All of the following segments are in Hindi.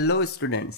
Hello students.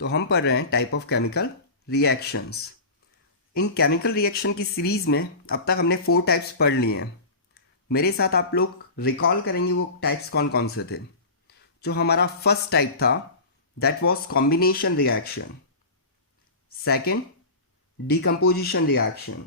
तो हम पढ़ रहे हैं type of chemical reactions. In chemical reaction की सीरीज़ में अब तक हमने 4 टाइप्स पढ़ लिए हैं। मेरे साथ आप लोग रिकॉल करेंगे वो टाइप्स कौन कौन से थे। जो हमारा फर्स्ट टाइप था that was combination reaction, second decomposition reaction,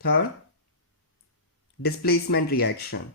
third displacement reaction,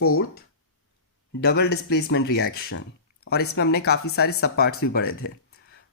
fourth double displacement reaction, और इसमें हमने काफ़ी सारे सब पार्ट्स भी पढ़े थे।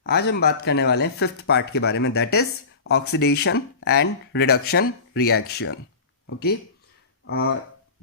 आज हम बात करने वाले हैं फिफ्थ पार्ट के बारे में, that is oxidation and reduction reaction. Okay,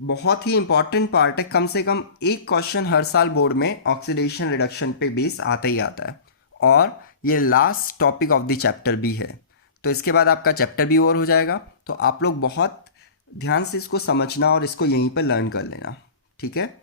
बहुत ही इंपॉर्टेंट पार्ट है। कम से कम एक क्वेश्चन हर साल बोर्ड में ऑक्सीडेशन रिडक्शन पे बेस आता ही आता है, और ये last topic of the chapter भी है। तो इसके बाद आपका चैप्टर भी ओवर हो जाएगा। तो आप लोग बहुत ध्यान से इसको समझना और इसको यहीं पर लर्न कर लेना, ठीक है।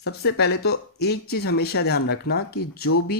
सबसे पहले तो एक चीज़ हमेशा ध्यान रखना कि जो भी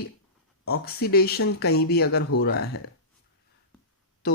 ऑक्सीडेशन कहीं भी अगर हो रहा है तो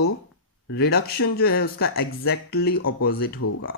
रिडक्शन जो है उसका एग्जैक्टली ऑपोजिट होगा।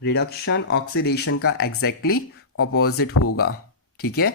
रिडक्शन ऑक्सीडेशन का एग्जैक्टली ऑपोजिट होगा, ठीक है।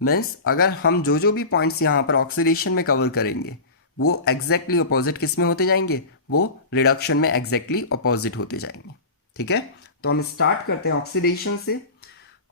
मीन्स अगर हम जो भी पॉइंट्स यहाँ पर ऑक्सीडेशन में कवर करेंगे वो एग्जैक्टली ऑपोजिट किस में होते जाएंगे, वो रिडक्शन में एग्जैक्टली ऑपोजिट होते जाएंगे, ठीक है। तो हम स्टार्ट करते हैं ऑक्सीडेशन से।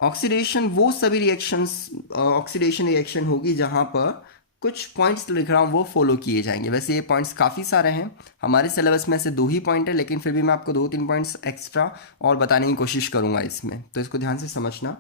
ऑक्सीडेशन वो सभी रिएक्शंस ऑक्सीडेशन रिएक्शन होगी जहां पर कुछ पॉइंट्स लिख रहा हूँ वो फॉलो किए जाएंगे। वैसे ये पॉइंट्स काफ़ी सारे हैं, हमारे सिलेबस में से 2 ही पॉइंट है, लेकिन फिर भी मैं आपको 2-3 पॉइंट्स एक्स्ट्रा और बताने की कोशिश करूँगा इसमें, तो इसको ध्यान से समझना।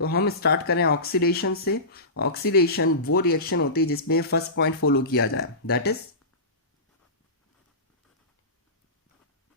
तो हम स्टार्ट करें ऑक्सीडेशन से। ऑक्सीडेशन वो रिएक्शन होती है जिसमें फर्स्ट पॉइंट फॉलो किया जाए, that is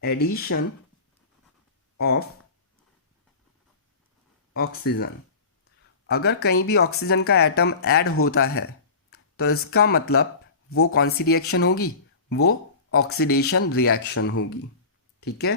addition of oxygen. अगर कहीं भी ऑक्सीजन का एटम ऐड होता है तो इसका मतलब वो कौन सी रिएक्शन होगी, वो ऑक्सीडेशन रिएक्शन होगी, ठीक है।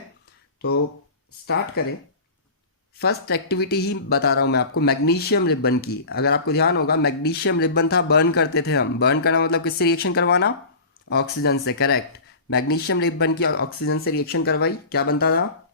तो स्टार्ट करें। फर्स्ट एक्टिविटी ही बता रहा हूँ मैं आपको मैग्नीशियम रिबन की। अगर आपको ध्यान होगा मैग्नीशियम रिबन था, बर्न करते थे हम। बर्न करना मतलब किससे रिएक्शन करवाना, ऑक्सीजन से, करेक्ट। मैग्नीशियम रिबन की ऑक्सीजन से रिएक्शन करवाई, क्या बनता था,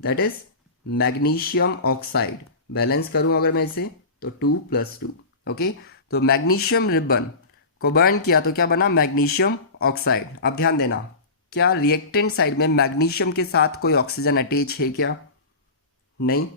that is magnesium oxide. Balance करूं अगर मैं इसे तो 2+2, ओके। तो मैग्नीशियम रिबन को बर्न किया तो क्या बना, मैग्नीशियम ऑक्साइड। अब ध्यान देना, क्या रिएक्टेंट साइड में मैग्नीशियम के साथ कोई ऑक्सीजन अटैच है क्या, नहीं।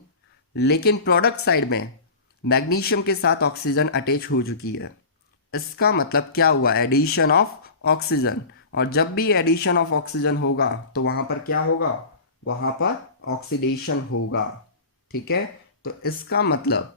लेकिन प्रोडक्ट साइड में मैग्नीशियम के साथ ऑक्सीजन अटैच हो चुकी है। इसका मतलब क्या हुआ, एडिशन ऑफ ऑक्सीजन। और जब भी एडिशन ऑफ ऑक्सीजन होगा तो वहां पर क्या होगा, वहां पर ऑक्सीडेशन होगा, ठीक है। तो इसका मतलब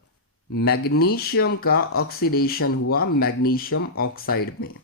मैग्नीशियम का ऑक्सीडेशन हुआ मैग्नीशियम ऑक्साइड में।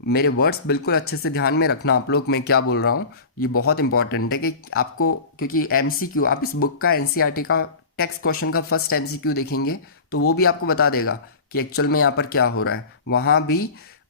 मेरे वर्ड्स बिल्कुल अच्छे से ध्यान में रखना आप लोग, मैं क्या बोल रहा हूँ ये बहुत इंपॉर्टेंट है कि आपको, क्योंकि एमसीक्यू आप इस बुक का एनसीईआरटी का टेक्स्ट क्वेश्चन का फर्स्ट एमसीक्यू देखेंगे तो वो भी आपको बता देगा कि एक्चुअल में यहाँ पर क्या हो रहा है। वहाँ भी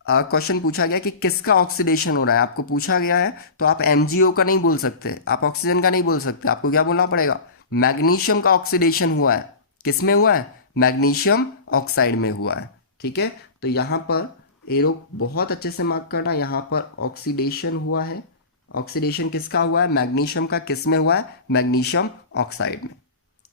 क्वेश्चन पूछा गया कि किसका ऑक्सीडेशन हो रहा है, आपको पूछा गया है तो आप एमजीओ का नहीं बोल सकते, आप ऑक्सीजन का नहीं बोल सकते, आपको क्या बोलना पड़ेगा, मैग्नीशियम का ऑक्सीडेशन हुआ है। किस में हुआ है, मैग्नीशियम ऑक्साइड में हुआ है, ठीक है। तो यहाँ पर एरो बहुत अच्छे से मार्क करना, यहाँ पर ऑक्सीडेशन हुआ है। ऑक्सीडेशन किसका हुआ है, मैग्नीशियम का। किस में हुआ है, मैग्नीशियम ऑक्साइड में,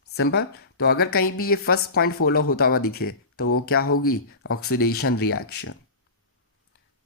सिंपल। तो अगर कहीं भी ये फर्स्ट पॉइंट फॉलो होता हुआ दिखे तो वो क्या होगी, ऑक्सीडेशन रिएक्शन।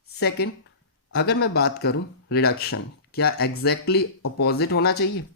सेकंड, अगर मैं बात करूं रिडक्शन, क्या एग्जैक्टली ऑपोजिट होना चाहिए।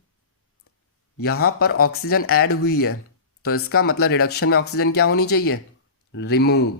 यहां पर ऑक्सीजन ऐड हुई है तो इसका मतलब रिडक्शन में ऑक्सीजन क्या होनी चाहिए, रिमूव,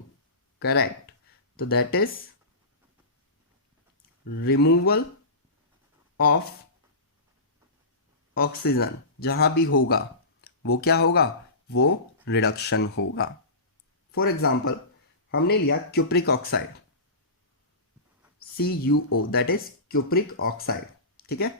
करेक्ट। तो that is removal of oxygen. जहां भी होगा वो क्या होगा, वो रिडक्शन होगा। फॉर एग्जाम्पल हमने लिया cupric oxide, CuO, that is cupric oxide, ठीक है।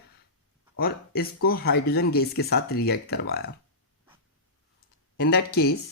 और इसको हाइड्रोजन गैस के साथ रिएक्ट करवाया। इन दैट केस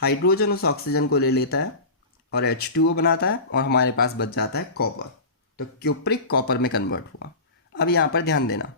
हाइड्रोजन उस ऑक्सीजन को ले लेता है और H2O बनाता है और हमारे पास बच जाता है कॉपर। तो क्यूप्रिक कॉपर में कन्वर्ट हुआ। अब यहाँ पर ध्यान देना,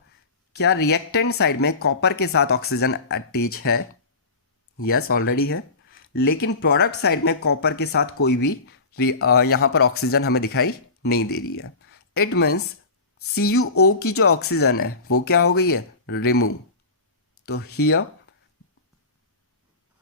क्या रिएक्टेंट साइड में कॉपर के साथ ऑक्सीजन अटैच है, यस ऑलरेडी है। लेकिन प्रोडक्ट साइड में कॉपर के साथ कोई भी यहाँ पर ऑक्सीजन हमें दिखाई नहीं दे रही है। इट मीन्स CuO की जो ऑक्सीजन है वो क्या हो गई है, रिमूव। तो here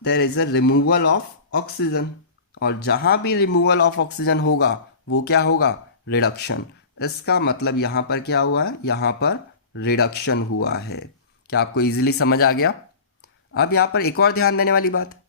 there is a removal of oxygen, और जहाँ भी रिमूवल ऑफ ऑक्सीजन होगा वो क्या होगा, रिडक्शन। इसका मतलब यहाँ पर क्या हुआ है, यहाँ पर रिडक्शन हुआ है। क्या आपको इजीली समझ आ गया? अब यहाँ पर एक और ध्यान देने वाली बात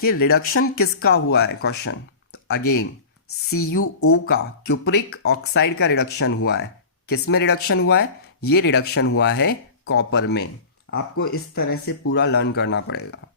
कि रिडक्शन किसका हुआ है, क्वेश्चन अगेन CuO का, क्यूप्रिक ऑक्साइड का रिडक्शन हुआ है। किस में रिडक्शन हुआ है, ये रिडक्शन हुआ है कॉपर में। आपको इस तरह से पूरा लर्न करना पड़ेगा,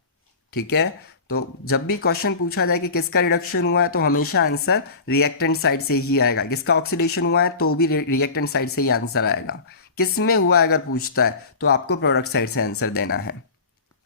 ठीक है। तो जब भी क्वेश्चन पूछा जाए कि किसका रिडक्शन हुआ है तो हमेशा आंसर रिएक्टेंट साइड से ही आएगा। किसका ऑक्सीडेशन हुआ है तो भी रिएक्टेंट साइड से ही आंसर आएगा। किस में हुआ है अगर पूछता है तो आपको प्रोडक्ट साइड से आंसर देना है।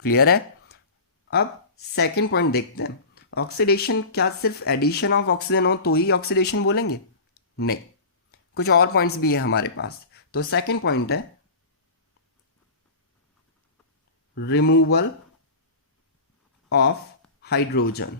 क्लियर है? अब सेकंड पॉइंट देखते हैं। ऑक्सीडेशन क्या सिर्फ एडिशन ऑफ ऑक्सीजन हो तो ही ऑक्सीडेशन बोलेंगे? नहीं, कुछ और पॉइंट्स भी है हमारे पास। तो सेकंड पॉइंट है removal of hydrogen.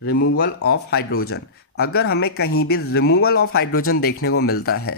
Removal of hydrogen, अगर हमें कहीं भी रिमूवल ऑफ हाइड्रोजन देखने को मिलता है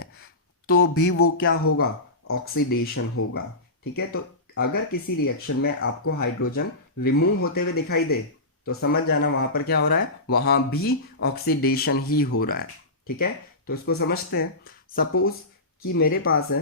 तो भी वो क्या होगा, ऑक्सीडेशन होगा। ठीक है, तो अगर किसी रिएक्शन में आपको हाइड्रोजन रिमूव होते हुए दिखाई दे तो समझ जाना वहां पर क्या हो रहा है, वहां भी ऑक्सीडेशन ही हो रहा है। ठीक है, तो इसको समझते हैं। सपोज कि मेरे पास है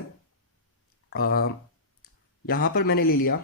यहां पर मैंने ले लिया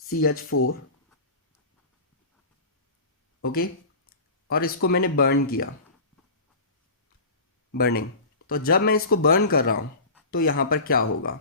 CH4, ओके, और इसको मैंने बर्न किया, बर्निंग। तो जब मैं इसको बर्न कर रहा हूं तो यहां पर क्या होगा,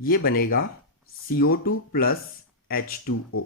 ये बनेगा CO2 प्लस H2O।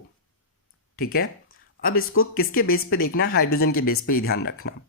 ठीक है, अब इसको किसके बेस पे देखना है, हाइड्रोजन के बेस पे ही ध्यान रखना।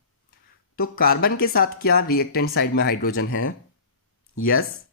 तो कार्बन के साथ क्या रिएक्टेंट साइड में हाइड्रोजन है, यस।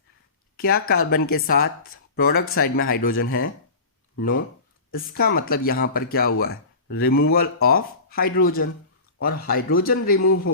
क्या कार्बन के साथ प्रोडक्ट साइड में हाइड्रोजन है, नो। इसका मतलब यहां पर क्या हुआ है, रिमूवल ऑफ हाइड्रोजन, और हाइड्रोजन रिमूव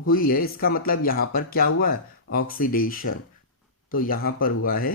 हुई है, इसका मतलब यहां पर क्या हुआ है, ऑक्सीडेशन। तो यहां पर हुआ है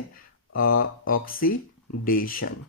ऑक्सीडेशन।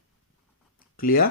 Clear,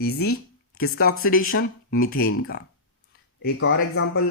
easy. किसका ऑक्सीडेशन, मीथेन का। एक और एग्जांपल,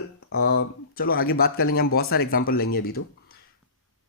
चलो आगे बात कर लेंगे, हम बहुत सारे एग्जांपल लेंगे अभी। तो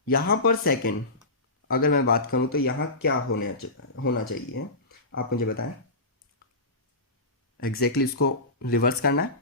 यहां पर सेकंड अगर मैं बात करूं तो यहां क्या होना चाहिए, आप मुझे बताएं। एग्जैक्टली इसको रिवर्स करना है।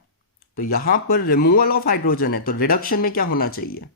तो यहां पर रिमूवल ऑफ हाइड्रोजन है तो रिडक्शन में क्या होना चाहिए,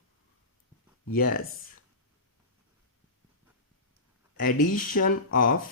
यस, एडिशन ऑफ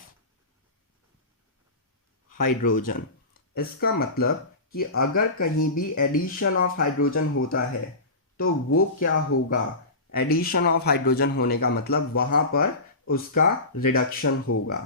हाइड्रोजन। इसका मतलब कि अगर कहीं भी एडिशन ऑफ हाइड्रोजन होता है तो वो क्या होगा, एडिशन ऑफ हाइड्रोजन होने का मतलब वहां पर उसका रिडक्शन होगा।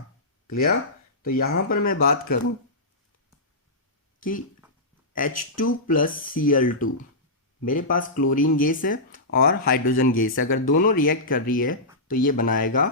क्लियर? तो यहां पर मैं बात करूं कि H2 प्लस Cl2, मेरे पास क्लोरीन गैस है और हाइड्रोजन गैस है, अगर दोनों रिएक्ट कर रही है तो ये बनाएगा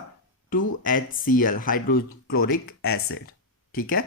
2HCl, हाइड्रोक्लोरिक एसिड। ठीक है,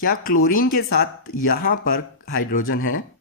क्या क्लोरीन के साथ यहां पर हाइड्रोजन है,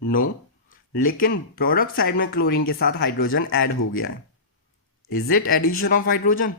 नो, लेकिन प्रोडक्ट साइड में क्लोरीन के साथ हाइड्रोजन ऐड हो गया है। Is it addition of hydrogen,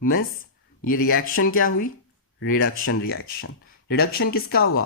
means ये रिएक्शन क्या हुई, रिडक्शन रिएक्शन। रिडक्शन किसका हुआ,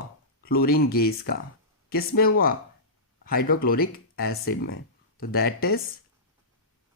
क्लोरीन गैस का। किस में हुआ, हाइड्रोक्लोरिक एसिड में। तो दैट इज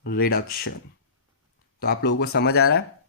रिडक्शन। तो आप लोगों को समझ आ रहा है?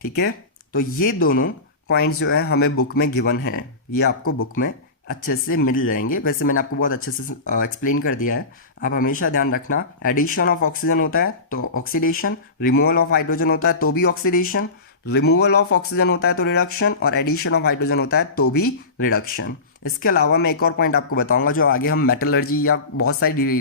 ठीक है, तो ये दोनों पॉइंट्स जो है हमें बुक में गिवन है, ये आपको बुक में अच्छे से मिल जाएंगे। वैसे मैंने आपको बहुत अच्छे से एक्सप्लेन कर दिया है। आप हमेशा ध्यान रखना, एडिशन ऑफ ऑक्सीजन होता है तो ऑक्सीडेशन, रिमूवल ऑफ हाइड्रोजन होता है तो भी ऑक्सीडेशन, रिमूवल ऑफ ऑक्सीजन होता है तो रिडक्शन, और एडिशन ऑफ हाइड्रोजन होता है तो भी रिडक्शन। इसके अलावा मैं एक और पॉइंट आपको बताऊंगा जो आगे हम मेटलर्जी या बहुत सारी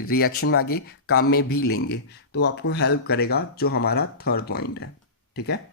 रिएक्शन में आगे काम में भी लेंगे, तो आपको हेल्प करेगा, जो हमारा थर्ड पॉइंट है। ठीक है,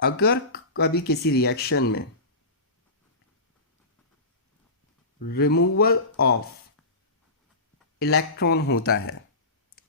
अगर कभी किसी रिएक्शन में रिमूवल ऑफ इलेक्ट्रॉन होता है,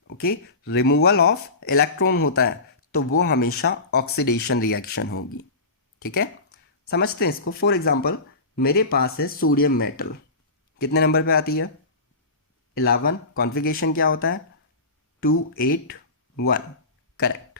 ओके, रिमूवल ऑफ इलेक्ट्रॉन होता है तो वो हमेशा ऑक्सीडेशन रिएक्शन होगी। ठीक है, समझते हैं इसको। फॉर एग्जांपल मेरे पास है सोडियम मेटल, कितने नंबर पे आती है, 11। कॉन्फ़िगरेशन क्या होता है, 281, correct.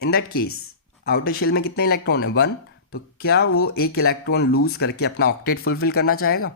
In that case outer shell में कितने इलेक्ट्रॉन है, 1। तो क्या वो एक इलेक्ट्रॉन लूज करके अपना ऑक्टेट फुलफिल करना चाहेगा?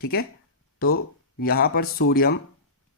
ठीक है, तो यहाँ पर सोडियम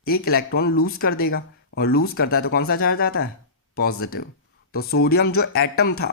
एक इलेक्ट्रॉन लूज कर देगा, और लूज करता है तो कौन सा चार्ज आता है, पॉजिटिव। तो सोडियम जो एटम था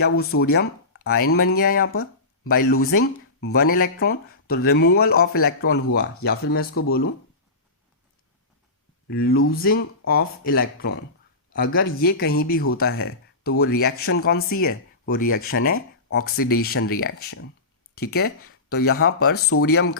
क्या वो सोडियम आयन बन गया यहाँ पर बाय लूजिंग 1 इलेक्ट्रॉन। तो रिमूवल ऑफ इलेक्ट्रॉन हुआ, या फिर मैं इसको बोलूं लूजिंग ऑफ इलेक्ट्रॉन। अगर ये कहीं भी होता है तो वो रिएक्शन कौन सी है, वो रिएक्शन है ऑक्सीडेशन रिएक्शन। ठीक है, तो यहाँ पर सोडियम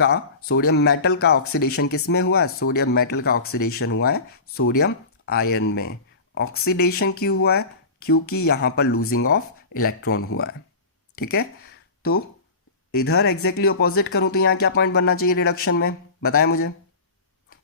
मेटल का ऑक्सीडेशन किस में हुआ है, सोडियम मेटल का ऑक्सीडेशन हुआ है सोडियम आयन में। ऑक्सीडेशन क्यों हुआ है, क्योंकि यहाँ पर लूजिंग ऑफ इलेक्ट्रॉन हुआ है। ठीक है, तो इधर एग्जैक्टली ऑपोजिट करूँ तो यहाँ क्या पॉइंट बनना चाहिए रिडक्शन में, बताएं मुझे।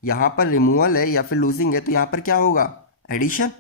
यहाँ पर रिमूवल है या फिर लूजिंग है, तो यहाँ पर क्या होगा, एडिशन।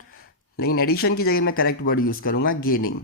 लेकिन एडिशन की जगह मैं करेक्ट वर्ड यूज़ करूँगा गेनिंग।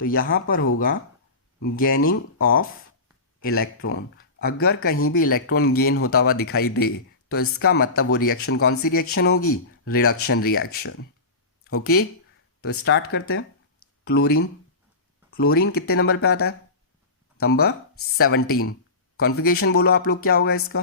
तो यहाँ पर होगा गेनिंग ऑफ इलेक्ट्रॉन। अगर कहीं भी इलेक्ट्रॉन गेन होता हुआ दिखाई दे तो इसका मतलब वो रिएक्शन कौन सी रिएक्शन होगी, रिडक्शन रिएक्शन। ओके, तो स्टार्ट करते हैं। क्लोरीन, क्लोरीन कितने नंबर पे आता है, नंबर 17। कॉन्फ़िगरेशन बोलो आप लोग क्या होगा इसका,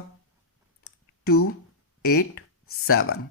287।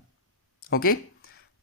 Okay,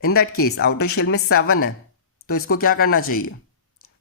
in that case outer shell में 7 है, तो इसको क्या करना चाहिए,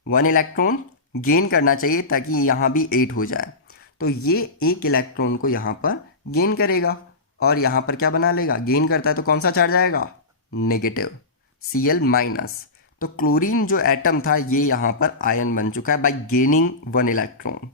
1 इलेक्ट्रॉन गेन करना चाहिए ताकि यहाँ भी 8 हो जाए। तो ये एक इलेक्ट्रॉन को यहाँ पर गेन करेगा और यहाँ पर क्या बना लेगा, गेन करता है तो कौन सा चार्ज आएगा, नेगेटिव Cl माइनस। तो क्लोरीन जो एटम था ये यहाँ पर आयन बन चुका है बाय गेनिंग 1 इलेक्ट्रॉन।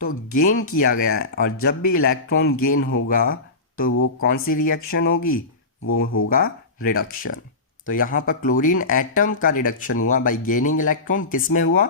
तो गेन किया गया है, और जब भी इलेक्ट्रॉन गेन होगा तो वो कौन सी रिएक्शन होगी, वो होगा रिडक्शन। तो यहाँ पर क्लोरीन एटम का रिडक्शन हुआ बाय गेनिंग इलेक्ट्रॉन, किस में हुआ,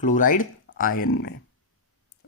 क्लोराइड आयन में।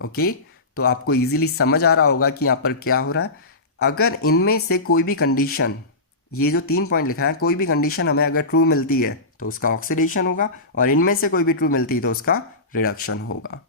ओके, तो आपको इजीली समझ आ रहा होगा कि यहाँ पर क्या हो रहा है। अगर इनमें से कोई भी कंडीशन, ये जो 3 पॉइंट लिखा है, कोई भी कंडीशन हमें अगर ट्रू मिलती है तो उसका ऑक्सीडेशन होगा, और इनमें से कोई भी ट्रू मिलती है तो उसका रिडक्शन होगा।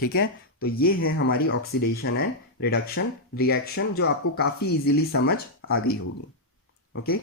ठीक है, तो ये है हमारी ऑक्सीडेशन एंड रिडक्शन रिएक्शन, जो आपको काफ़ी इजीली समझ आ गई होगी। ओके,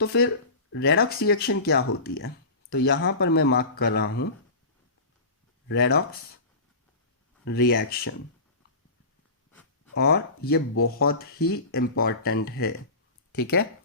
तो फिर रेडॉक्स रिएक्शन क्या होती है, तो यहाँ पर मैं मार्क कर रहा हूँ रेडॉक्स रिएक्शन, और ये बहुत ही इंपॉर्टेंट है। ठीक है,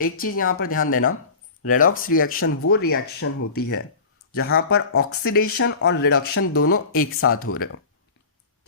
एक चीज़ यहाँ पर ध्यान देना, रेडॉक्स रिएक्शन वो रिएक्शन होती है जहाँ पर ऑक्सीडेशन और रिडक्शन दोनों एक साथ हो रहे हो।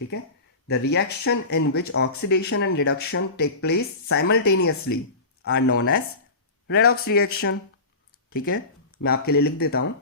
ठीक है, the reaction in which oxidation and reduction take place simultaneously are known as redox reaction. ठीक है, मैं आपके लिए लिख देता हूं,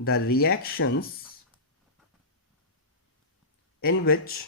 the reactions in which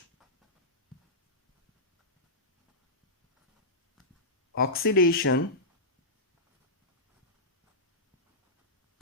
oxidation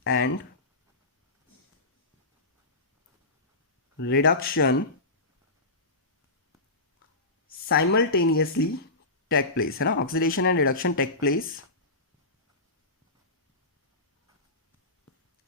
and reduction simultaneously take place, है ना, oxidation and reduction take place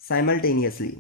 simultaneously,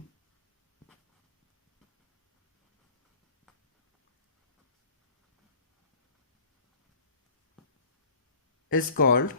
is called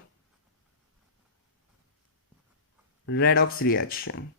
redox reaction.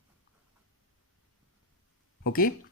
Okay,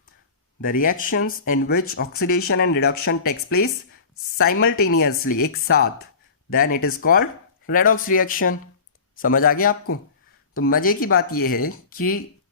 the reactions in which oxidation and reduction takes place simultaneously, एक साथ, then it is called redox reaction। समझ आ गया आपको। तो मजे की बात यह है कि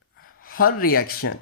हर रिएक्शन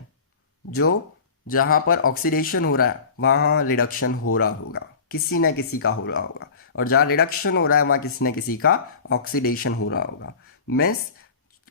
जो जहाँ पर ऑक्सीडेशन हो रहा है वहाँ रिडक्शन हो रहा होगा, किसी न किसी का हो रहा होगा, और जहाँ रिडक्शन हो रहा है वहाँ किसी न किसी का ऑक्सीडेशन हो रहा होगा। मीन्स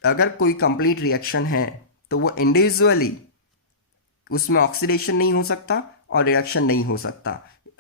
अगर कोई कंप्लीट रिएक्शन है तो वो इंडिविजुअली उसमें ऑक्सीडेशन नहीं हो सकता और रिडक्शन नहीं हो सकता।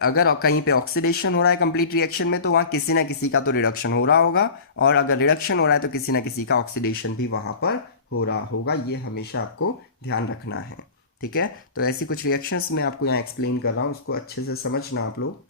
अगर कहीं पे ऑक्सीडेशन हो रहा है कंप्लीट रिएक्शन में तो वहाँ किसी ना किसी का तो रिडक्शन हो रहा होगा, और अगर रिडक्शन हो रहा है तो किसी ना किसी का ऑक्सीडेशन भी वहाँ पर हो रहा होगा। ये हमेशा आपको ध्यान रखना है। ठीक है, तो ऐसी कुछ रिएक्शंस मैं आपको यहाँ एक्सप्लेन कर रहा हूँ, उसको अच्छे से समझना आप लोग।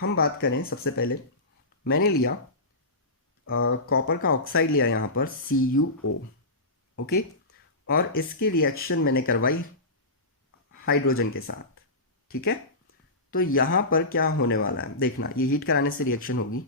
हम बात करें, सबसे पहले मैंने लिया कॉपर का ऑक्साइड लिया यहाँ पर CuO। ओके, और इसकी रिएक्शन मैंने करवाई हाइड्रोजन के साथ। ठीक है, तो यहाँ पर क्या होने वाला है देखना, ये हीट कराने से रिएक्शन होगी।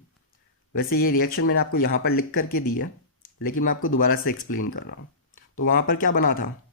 वैसे ये रिएक्शन मैंने आपको यहाँ पर लिख करके दी है, लेकिन मैं आपको दोबारा से एक्सप्लेन कर रहा हूँ। तो वहाँ पर क्या बना था,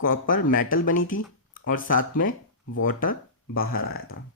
कॉपर मेटल बनी थी और साथ में वाटर बाहर आया था।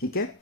ठीक है,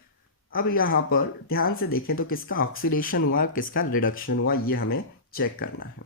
अब यहाँ पर ध्यान से देखें तो किसका ऑक्सीडेशन हुआ किसका रिडक्शन हुआ ये हमें चेक करना है।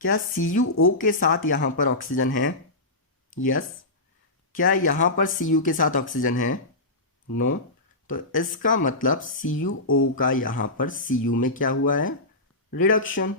क्या CuO के साथ यहाँ पर ऑक्सीजन है? यस। क्या यहाँ पर Cu के साथ ऑक्सीजन है? नो। तो इसका मतलब CuO का यहाँ पर Cu में क्या हुआ है? रिडक्शन।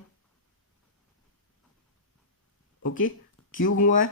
ओके, क्यों हुआ है?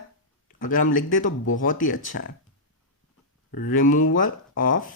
अगर हम लिख दे तो बहुत ही अच्छा है, रिमूवल ऑफ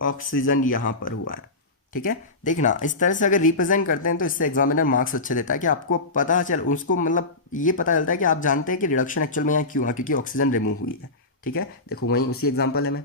ऑक्सीजन यहाँ पर हुआ है। ठीक है, देखना इस तरह से अगर रिप्रेजेंट करते हैं तो इससे एग्जामिनर मार्क्स अच्छे देता है कि आपको पता चल, उसको मतलब ये पता चलता है कि आप जानते हैं कि रिडक्शन एक्चुअल में यहाँ क्यों है, क्योंकि ऑक्सीजन रिमूव हुई है। ठीक है, देखो वहीं उसी एग्जाम्पल है में,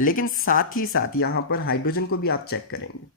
लेकिन साथ ही साथ यहाँ पर हाइड्रोजन को भी आप चेक करेंगे।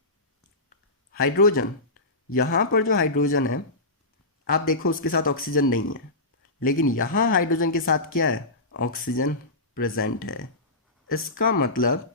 हाइड्रोजन, यहाँ पर जो हाइड्रोजन है आप देखो उसके साथ ऑक्सीजन नहीं है, लेकिन यहाँ हाइड्रोजन के साथ क्या है? ऑक्सीजन प्रेजेंट है। इसका मतलब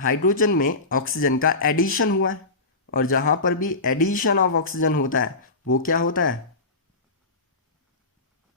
हाइड्रोजन में ऑक्सीजन का एडिशन हुआ है, और जहां पर भी एडिशन ऑफ ऑक्सीजन होता है वो क्या होता है?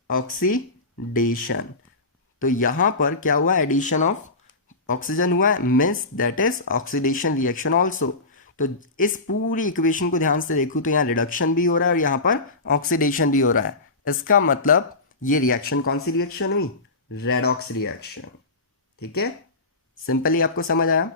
ऑक्सीडेशन। तो यहां पर क्या हुआ? एडिशन ऑफ ऑक्सीजन हुआ है, means that is oxidation reaction also. तो इस पूरी इक्वेशन को ध्यान से देखूं तो यहाँ रिडक्शन भी हो रहा है और यहाँ पर ऑक्सीडेशन भी हो रहा है। इसका मतलब ये रिएक्शन कौन सी रिएक्शन हुई? Redox reaction. ठीक है, सिंपली आपको समझ आया?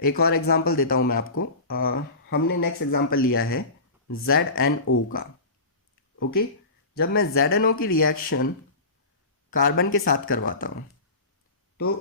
एक और एग्जांपल देता हूं मैं आपको। हमने नेक्स्ट एग्जांपल लिया है ZnO का। ओके, जब मैं ZnO की रिएक्शन कार्बन के साथ करवाता हूं तो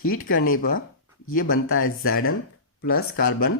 हीट करने पर ये बनता है Zn plus carbon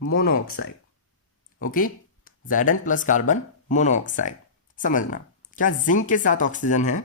monoxide. Okay, Zn plus carbon monoxide. समझना, क्या जिंक के साथ ऑक्सीजन है?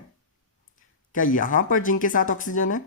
क्या यहां पर जिंक के साथ ऑक्सीजन है?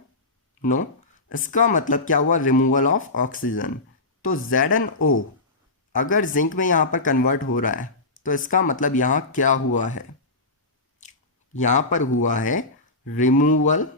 नो। इसका मतलब क्या हुआ? Removal of oxygen. तो ZnO अगर जिंक में यहां पर कन्वर्ट हो रहा है तो इसका मतलब यहां क्या हुआ है? यहां पर हुआ है रिमूवल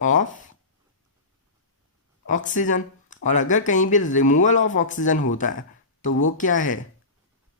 ऑफ ऑक्सीजन। और अगर कहीं भी रिमूवल ऑफ ऑक्सीजन होता है तो वो क्या है?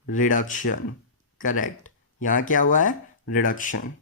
रिडक्शन। करेक्ट, यहां क्या हुआ है? रिडक्शन।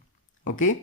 ओके,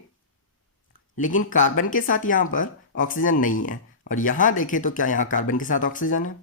लेकिन कार्बन के साथ यहाँ पर ऑक्सीजन नहीं है, और यहाँ देखें तो क्या यहाँ कार्बन के साथ ऑक्सीजन है?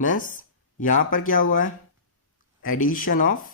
मीन्स यहाँ पर क्या हुआ है? Addition of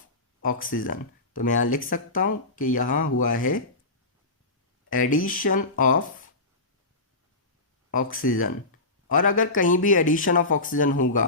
oxygen. तो मैं यहाँ लिख सकता हूँ कि यहाँ हुआ है एडिशन ऑफ ऑक्सीजन। और अगर कहीं भी एडिशन ऑफ ऑक्सीजन होगा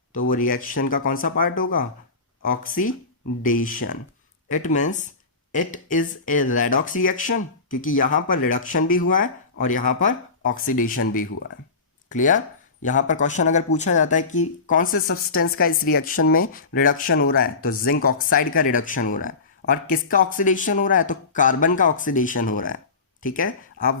तो वो रिएक्शन का कौन सा पार्ट होगा? Oxidation. It means it is a redox reaction, क्योंकि यहां पर रिडक्शन भी हुआ है और यहां पर ऑक्सीडेशन भी हुआ है। क्लियर? यहां पर क्वेश्चन अगर पूछा जाता है कि कौन से सब्सटेंस का इस रिएक्शन में रिडक्शन हो रहा है, तो जिंक ऑक्साइड का रिडक्शन हो रहा है। और किसका ऑक्सीडेशन हो रहा है? तो कार्बन का ऑक्सीडेशन हो रहा है। ठीक है, आप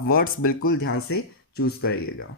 वर्ड्स बिल्कुल ध्यान से चूज करिएगा।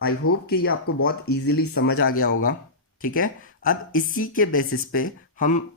आई होप कि ये आपको बहुत इजीली समझ आ गया होगा। ठीक है, अब इसी के बेसिस पे हम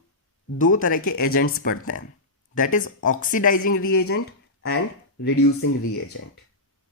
दो तरह के एजेंट्स पढ़ते हैं, that is oxidising reagent and reducing reagent.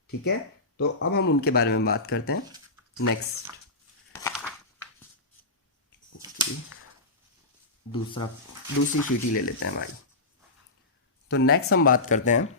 ठीक है, तो अब हम उनके बारे में बात करते हैं। नेक्स्ट, दूसरी शीट ही ले लेते हैं भाई। तो नेक्स्ट हम बात करते हैं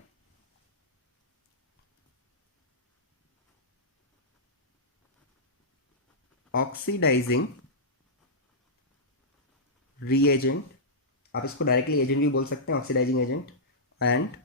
ऑक्सीडाइजिंग रीएजेंट। आप इसको डायरेक्टली एजेंट भी बोल सकते हैं, oxidising agent and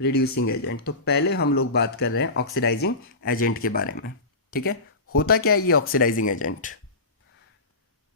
reducing agent. तो पहले हम लोग बात कर रहे हैं ऑक्सीडाइजिंग एजेंट के बारे में। ठीक है, होता क्या है ये ऑक्सीडाइजिंग एजेंट?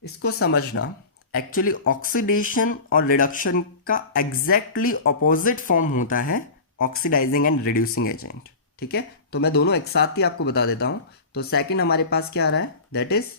इसको समझना, एक्चुअली ऑक्सीडेशन और रिडक्शन का एग्जैक्टली ऑपोजिट फॉर्म होता है ऑक्सीडाइजिंग एंड रिड्यूसिंग एजेंट। ठीक है, तो मैं दोनों एक साथ ही आपको बता देता हूं। तो सेकंड हमारे पास क्या आ रहा है? That is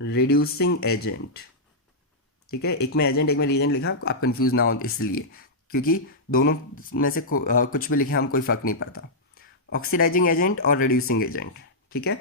reducing agent. ठीक है, एक में एजेंट एक में रीजेंट लिखा, आप कंफ्यूज ना हो इसलिए, क्योंकि दोनों में से कुछ भी लिखे हम कोई फर्क नहीं पड़ता। ऑक्सीडाइजिंग एजेंट और रिड्यूसिंग एजेंट। ठीक है,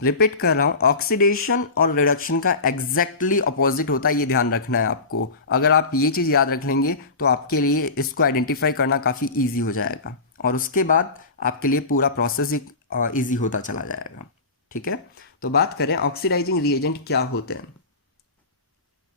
रिपीट कर रहा हूं, ऑक्सीडेशन और रिडक्शन का एग्जैक्टली अपोजिट होता है, ये ध्यान रखना है आपको। अगर आप ये चीज़ याद रख लेंगे तो आपके लिए इसको आइडेंटिफाई करना काफ़ी ईजी हो जाएगा, और उसके बाद आपके लिए पूरा प्रोसेस ईजी होता चला जाएगा। ठीक है, तो बात करें ऑक्सीडाइजिंग रीएजेंट क्या होते हैं।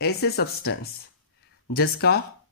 ऐसे सब्सटेंस जिसका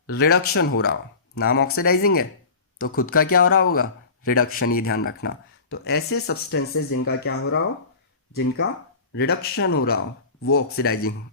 रिडक्शन हो रहा हो, नाम ऑक्सीडाइजिंग है तो खुद का क्या हो रहा होगा? रिडक्शन, ये ध्यान रखना। तो ऐसे सब्सटेंसेस जिनका क्या हो रहा हो, जिनका रिडक्शन हो रहा हो, वो ऑक्सीडाइजिंग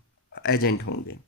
एजेंट होंगे।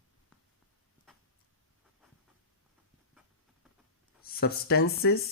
substances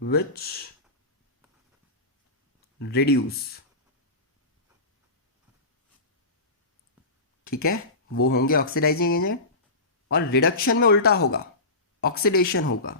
which reduce, ठीक है, वो होंगे ऑक्सीडाइजिंग एजेंट। और रिडक्शन में उल्टा होगा, ऑक्सीडेशन होगा।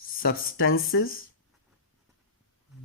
substances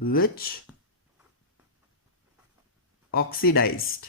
which ऑक्सीडाइज्ड,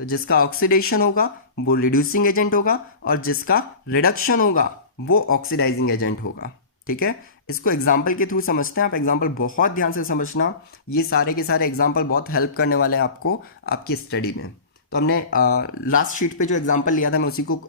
तो जिसका ऑक्सीडेशन होगा वो रिड्यूसिंग एजेंट होगा, और जिसका रिडक्शन होगा वो ऑक्सीडाइजिंग एजेंट होगा। ठीक है, इसको एग्जाम्पल के थ्रू समझते हैं। आप एग्जाम्पल बहुत ध्यान से समझना, ये सारे के सारे एग्जाम्पल बहुत हेल्प करने वाले हैं आपको आपकी स्टडी में। तो हमने लास्ट शीट पे जो एग्जाम्पल लिया था मैं उसी को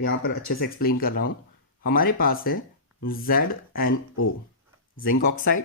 यहाँ पर अच्छे से एक्सप्लेन कर रहा हूँ। हमारे पास है ZnO, जिंक ऑक्साइड।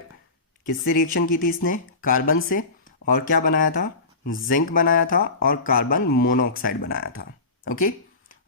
किससे रिएक्शन की थी इसने? कार्बन से। और क्या बनाया था? जिंक बनाया था और कार्बन मोनोऑक्साइड बनाया था। ओके,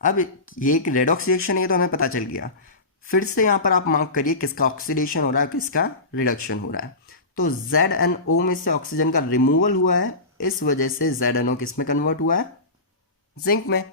अब ये एक रेडॉक्स रिएक्शन है तो हमें पता चल गया। फिर से यहाँ पर आप मार्क करिए किसका ऑक्सीडेशन हो रहा है, किसका रिडक्शन हो रहा है। तो ZnO में से ऑक्सीजन का रिमूवल हुआ है, इस वजह से ZnO किस में कन्वर्ट हुआ है? जिंक में।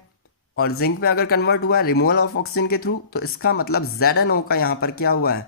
और जिंक में अगर कन्वर्ट हुआ है रिमूवल ऑफ ऑक्सीजन के थ्रू, तो इसका मतलब ZnO का यहाँ पर क्या हुआ है?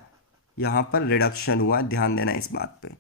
यहाँ पर रिडक्शन हुआ है। ध्यान देना इस बात पे।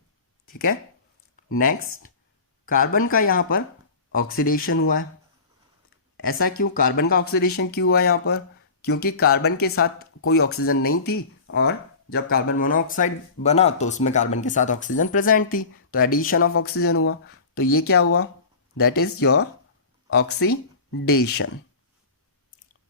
ठीक है, नेक्स्ट, कार्बन का यहाँ पर ऑक्सीडेशन हुआ है। ऐसा क्यों? कार्बन का ऑक्सीडेशन क्यों हुआ यहाँ पर? क्योंकि कार्बन के साथ कोई ऑक्सीजन नहीं थी, और जब कार्बन मोनोऑक्साइड बना तो उसमें कार्बन के साथ ऑक्सीजन प्रेजेंट थी, तो एडिशन ऑफ ऑक्सीजन हुआ। तो ये क्या हुआ? That is your oxidation.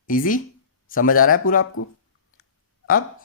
Easy, समझ आ रहा है पूरा आपको? अब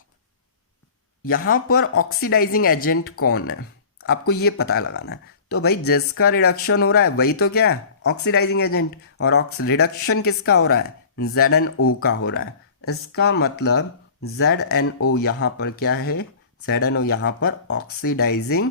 यहां पर ऑक्सीडाइजिंग एजेंट कौन है आपको ये पता लगाना है। तो भाई जिसका रिडक्शन हो रहा है वही तो क्या है? Oxidising agent. और रिडक्शन किसका हो रहा है? ZnO का हो रहा है। इसका मतलब ZnO यहां पर क्या है? ZnO यहां पर ऑक्सीडाइजिंग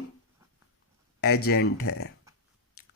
एजेंट है।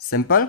सिंपल।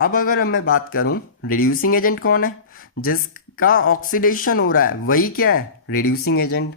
अब अगर मैं बात करूं रिड्यूसिंग एजेंट कौन है? जिसका ऑक्सीडेशन हो रहा है वही क्या है? Reducing agent.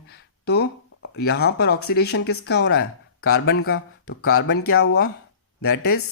तो यहां पर ऑक्सीडेशन किसका हो रहा है? कार्बन का। तो कार्बन क्या हुआ? That is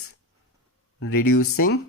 reducing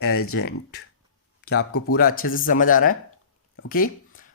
agent. क्या आपको पूरा अच्छे से समझ आ रहा है? ओके,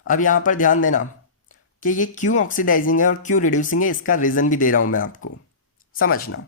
अब यहां पर ध्यान देना कि ये क्यों ऑक्सीडाइजिंग है और क्यों रिड्यूसिंग है, इसका रीजन भी दे रहा हूं मैं आपको, समझना।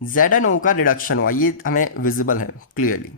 ZnO का रिडक्शन हुआ, ये हमें विजिबल है क्लियरली,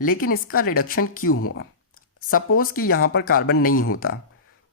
लेकिन इसका रिडक्शन क्यों हुआ? सपोज कि यहां पर कार्बन नहीं होता,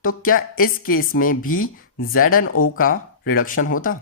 तो क्या इस केस में भी ZnO का रिडक्शन होता?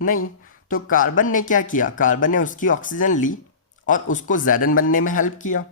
नहीं। तो कार्बन ने क्या किया? कार्बन ने उसकी ऑक्सीजन ली और उसको Zn बनने में हेल्प किया।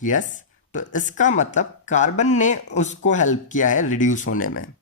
यस, तो इसका मतलब कार्बन ने उसको हेल्प किया है रिड्यूस होने में,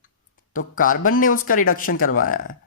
तो कार्बन ने उसका रिडक्शन करवाया है,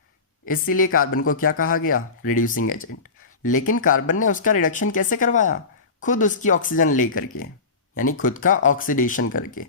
इसीलिए कार्बन को क्या कहा गया? Reducing agent. लेकिन कार्बन ने उसका रिडक्शन कैसे करवाया? खुद उसकी ऑक्सीजन ले करके, यानी खुद का ऑक्सीडेशन करके।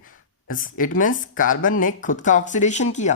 इट मीन्स कार्बन ने खुद का ऑक्सीडेशन किया,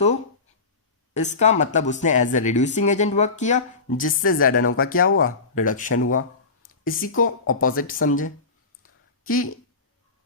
तो इसका मतलब उसने as a reducing agent work किया, जिससे ZnO का क्या हुआ? रिडक्शन हुआ। इसी को ऑपोजिट समझे कि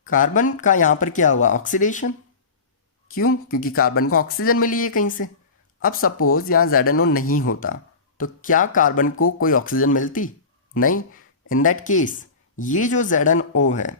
कार्बन का यहां पर क्या हुआ? ऑक्सीडेशन। क्यों? क्योंकि कार्बन को ऑक्सीजन मिली है कहीं से। अब सपोज यहां ZnO नहीं होता, तो क्या कार्बन को कोई ऑक्सीजन मिलती? नहीं। इन दैट केस ये जो ZnO है,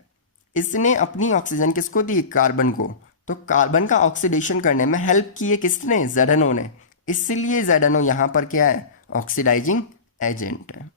इसने अपनी ऑक्सीजन किसको दी? कार्बन को। तो कार्बन का ऑक्सीडेशन करने में हेल्प की है किसने? ZnO ने। इसलिए ZnO यहां पर क्या है? ऑक्सीडाइजिंग एजेंट है।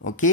ओके,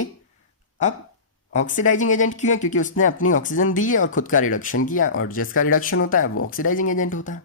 अब ऑक्सीडाइजिंग एजेंट क्यों है? क्योंकि उसने अपनी ऑक्सीजन दी है और खुद का रिडक्शन किया, और जिसका रिडक्शन होता है वो ऑक्सीडाइजिंग एजेंट होता है।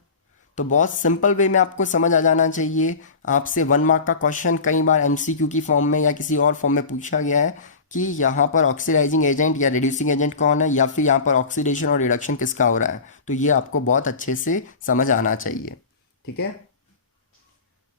तो बहुत सिंपल वे में आपको समझ आ जाना चाहिए। आपसे 1 मार्क का क्वेश्चन कई बार MCQ की फॉर्म में या किसी और फॉर्म में पूछा गया है कि यहाँ पर ऑक्सीडाइजिंग एजेंट या रिड्यूसिंग एजेंट कौन है, या फिर यहाँ पर ऑक्सीडेशन और रिडक्शन किसका हो रहा है। तो ये आपको बहुत अच्छे से समझ आना चाहिए। ठीक है,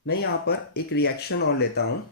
मैं यहाँ पर एक रिएक्शन और लेता हूँ,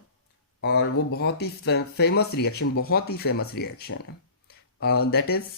और वो बहुत ही फेमस रिएक्शन, बहुत ही फेमस रिएक्शन है। That is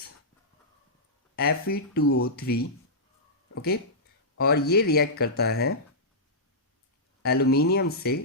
Fe2O3। ओके, और ये रिएक्ट करता है एल्यूमिनियम से,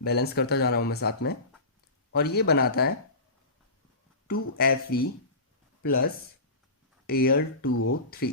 बैलेंस करता जा रहा हूँ मैं साथ में, और ये बनाता है 2Fe प्लस Al2O3।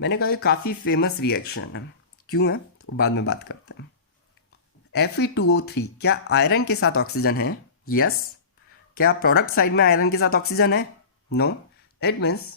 मैंने कहा ये काफ़ी फेमस रिएक्शन है, क्यों है तो बाद में बात करते हैं। Fe2O3 क्या आयरन के साथ ऑक्सीजन है? यस। क्या प्रोडक्ट साइड में आयरन के साथ ऑक्सीजन है? नो। इट मीन्स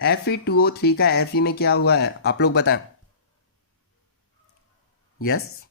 Fe2O3 का Fe में क्या हुआ है आप लोग बताएं। यस,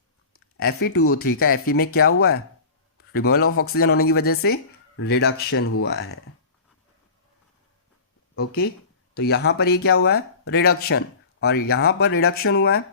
Fe2O3 का Fe में क्या हुआ है? रिमूवल ऑफ ऑक्सीजन होने की वजह से रिडक्शन हुआ है। ओके, तो यहां पर ये क्या हुआ है? रिडक्शन। और यहां पर रिडक्शन हुआ है,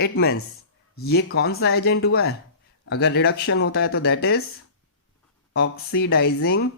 इट मीन्स ये कौन सा एजेंट हुआ है? अगर रिडक्शन होता है तो that is oxidising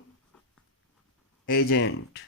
agent.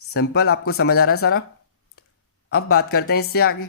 Simple, आपको समझ आ रहा है सारा? अब बात करते हैं इससे आगे।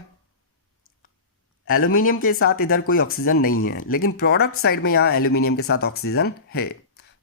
एल्यूमिनियम के साथ इधर कोई ऑक्सीजन नहीं है, लेकिन प्रोडक्ट साइड में यहाँ एल्यूमिनियम के साथ ऑक्सीजन है।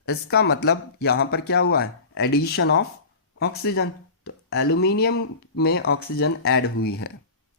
इसका मतलब यहाँ पर क्या हुआ है? Addition of oxygen. तो एल्यूमिनियम में ऑक्सीजन ऐड हुई है,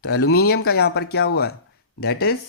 तो एल्यूमिनियम का यहाँ पर क्या हुआ है? That is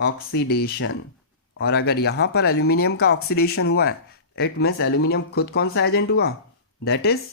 oxidation. और अगर यहाँ पर एल्यूमिनियम का ऑक्सीडेशन हुआ है, इट मीन्स एल्यूमिनियम खुद कौन सा एजेंट हुआ? That is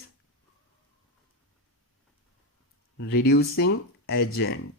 reducing agent.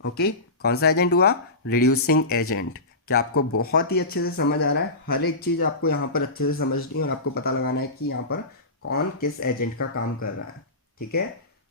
Okay, कौन सा एजेंट हुआ? Reducing agent. क्या आपको बहुत ही अच्छे से समझ आ रहा है? हर एक चीज़ आपको यहाँ पर अच्छे से समझनी है और आपको पता लगाना है कि यहाँ पर कौन किस एजेंट का काम कर रहा है। ठीक है,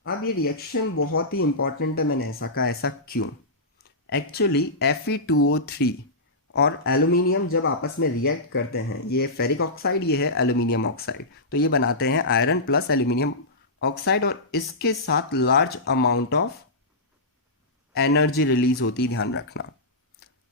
अब ये रिएक्शन बहुत ही इंपॉर्टेंट है। मैंने ऐसा कहा, ऐसा क्यों? एक्चुअली Fe2O3 और एल्यूमिनियम जब आपस में रिएक्ट करते हैं, ये फेरिक ऑक्साइड, ये है एल्यूमिनियम ऑक्साइड, तो ये बनाते हैं आयरन प्लस एल्यूमिनियम ऑक्साइड, और इसके साथ large amount of energy release होती है। ध्यान रखना,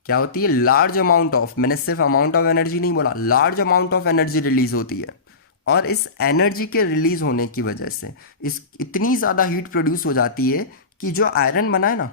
क्या होती है? लार्ज अमाउंट ऑफ, मैंने सिर्फ अमाउंट ऑफ एनर्जी नहीं बोला, large amount of energy release होती है। और इस एनर्जी के रिलीज होने की वजह से इस इतनी ज़्यादा हीट प्रोड्यूस हो जाती है कि जो आयरन बना है ना,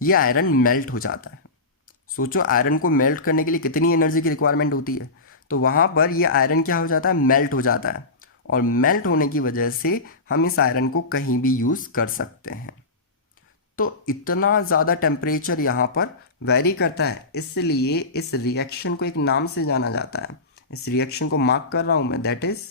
ये आयरन मेल्ट हो जाता है। सोचो, आयरन को मेल्ट करने के लिए कितनी एनर्जी की रिक्वायरमेंट होती है, तो वहाँ पर ये आयरन क्या हो जाता है? मेल्ट हो जाता है। और मेल्ट होने की वजह से हम इस आयरन को कहीं भी यूज़ कर सकते हैं। तो इतना ज़्यादा टेम्परेचर यहाँ पर वेरी करता है, इसलिए इस रिएक्शन को एक नाम से जाना जाता है। इस रिएक्शन को मार्क कर रहा हूँ मैं, दैट इज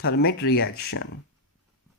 थर्मिट रिएक्शन।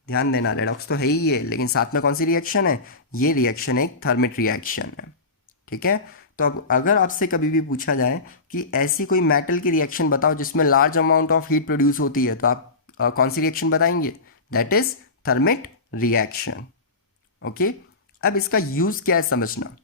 ध्यान देना, रेडॉक्स तो है ही है, लेकिन साथ में कौन सी रिएक्शन है? ये रिएक्शन एक थर्मिट रिएक्शन है। ठीक है, तो अब अगर आपसे कभी भी पूछा जाए कि ऐसी कोई मेटल की रिएक्शन बताओ जिसमें large amount of heat produce होती है, तो आप कौन सी रिएक्शन बताएंगे? That is thermite reaction. Okay, अब इसका यूज़ क्या है समझना।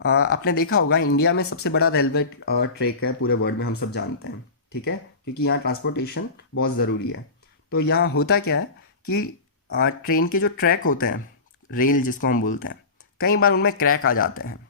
आपने देखा होगा इंडिया में सबसे बड़ा रेलवे ट्रैक है पूरे वर्ल्ड में, हम सब जानते हैं। ठीक है, क्योंकि यहाँ ट्रांसपोर्टेशन बहुत ज़रूरी है। तो यहाँ होता क्या है कि ट्रेन के जो ट्रैक होते हैं, रेल जिसको हम बोलते हैं, कई बार उनमें क्रैक आ जाते हैं।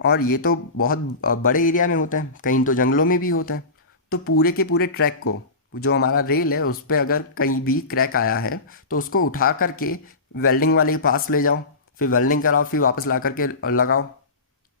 और ये तो बहुत बड़े एरिया में होते हैं, कहीं तो जंगलों में भी होते हैं। तो पूरे के पूरे ट्रैक को, जो हमारा रेल है उस पर अगर कहीं भी क्रैक आया है, तो उसको उठा करके वेल्डिंग वाले के पास ले जाओ, फिर वेल्डिंग कराओ, फिर वापस ला करके लगाओ।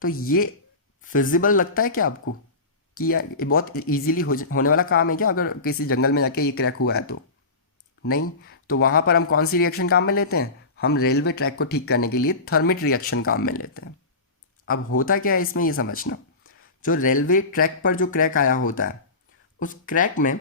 तो ये फिजिबल लगता है क्या आपको कि ये बहुत इजीली होने वाला काम है क्या? अगर किसी जंगल में जाके ये क्रैक हुआ है तो नहीं। तो वहाँ पर हम कौन सी रिएक्शन काम में लेते हैं? हम रेलवे ट्रैक को ठीक करने के लिए थर्मिट रिएक्शन काम में लेते हैं। अब होता क्या है इसमें, ये समझना। जो रेलवे ट्रैक पर जो क्रैक आया होता है, उस क्रैक में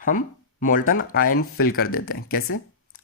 हम मोल्टन आयन फिल कर देते हैं। कैसे?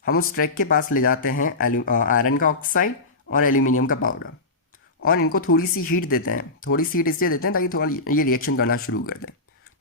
हम उस ट्रैक के पास ले जाते हैं आयरन का ऑक्साइड और एल्यूमिनियम का पाउडर, और इनको थोड़ी सी हीट देते हैं। थोड़ी सी हीट इसलिए देते हैं ताकि थोड़ा ये रिएक्शन करना शुरू कर दें।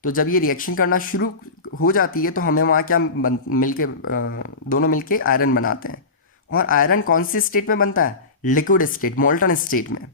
तो जब ये रिएक्शन करना शुरू हो जाती है, तो हमें वहाँ क्या मिलके दोनों मिलके आयरन बनाते हैं। और आयरन कौन सी स्टेट में बनता है? लिक्विड स्टेट, मोल्टन स्टेट में,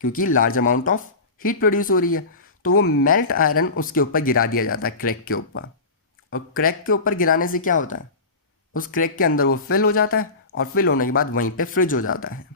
क्योंकि large amount of heat produce हो रही है। तो वो मेल्ट आयरन उसके ऊपर गिरा दिया जाता है, क्रैक के ऊपर। और क्रैक के ऊपर गिराने से क्या होता है? उस क्रैक के अंदर वो फिल हो जाता है, और फिल होने के बाद वहीं पे फ्रिज हो जाता है,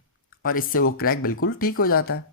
और इससे वो क्रैक बिल्कुल ठीक हो जाता है।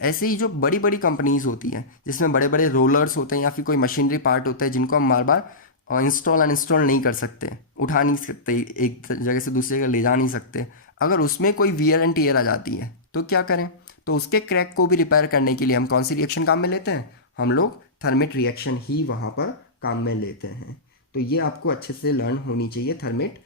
ऐसे ही जो बड़ी बड़ी कंपनीज होती हैं, जिसमें बड़े बड़े रोलर्स होते हैं या फिर कोई मशीनरी पार्ट होता है, जिनको हम बार बार इंस्टॉल अनइंस्टॉल नहीं कर सकते, उठा नहीं सकते, एक जगह से दूसरी जगह ले जा नहीं सकते, अगर उसमें कोई वियर एंड टीयर आ जाती है तो क्या करें? तो उसके क्रैक को भी रिपेयर करने के लिए हम कौन सी रिएक्शन काम में लेते हैं? हम लोग थर्मिट रिएक्शन ही वहाँ पर काम में लेते हैं। तो ये आपको अच्छे से लर्न होनी चाहिए, थर्मिट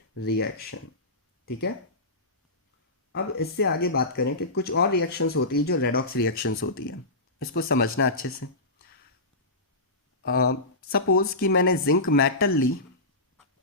रिएक्शन। ठीक है, अब इससे आगे बात करें कि कुछ और रिएक्शंस होती है जो रेडॉक्स रिएक्शंस होती है। इसको समझना अच्छे से। सपोज कि मैंने जिंक मेटल ली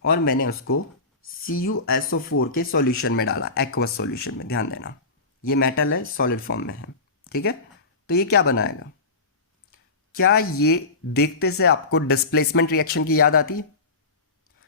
और मैंने उसको CuSO4 के सॉल्यूशन में डाला, एक्वस सॉल्यूशन में। ध्यान देना, ये मेटल है, सॉलिड फॉर्म में है। ठीक है, तो ये क्या बनाएगा? क्या ये देखते से आपको डिस्प्लेसमेंट रिएक्शन की याद आती है?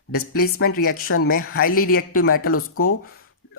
डिस्प्लेसमेंट रिएक्शन में हाईली रिएक्टिव मेटल उसको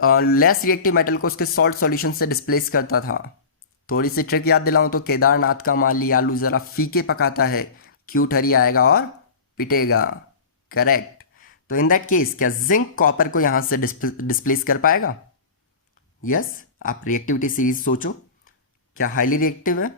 लेस रिएक्टिव मेटल को उसके सॉल्ट सॉल्यूशन से डिस्प्लेस करता था। थोड़ी सी ट्रिक याद दिलाऊं तो केदारनाथ का माली आलू ज़रा फीके पकाता है, क्यूट हरी आएगा और पिटेगा। करेक्ट। तो इन दैट केस क्या जिंक कॉपर को यहाँ से डिस्प्लेस कर पाएगा? यस। आप रिएक्टिविटी सीरीज सोचो, क्या हाईली रिएक्टिव है?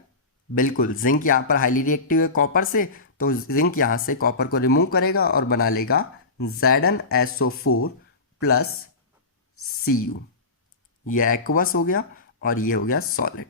बिल्कुल, जिंक यहाँ पर हाईली रिएक्टिव है कॉपर से, तो जिंक यहाँ से कॉपर को रिमूव करेगा और बना लेगा ZnSO4 प्लस Cu। ये एक्वस हो गया और ये हो गया सॉलिड।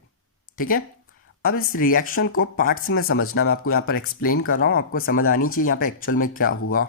ठीक है। अब इस रिएक्शन को पार्ट्स में समझना, मैं आपको यहाँ पर एक्सप्लेन कर रहा हूँ, आपको समझ आनी चाहिए यहाँ पे एक्चुअल में क्या हुआ।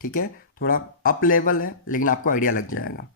ठीक है, थोड़ा अप लेवल है लेकिन आपको आइडिया लग जाएगा।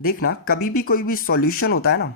देखना, कभी भी कोई भी सॉल्यूशन होता है ना,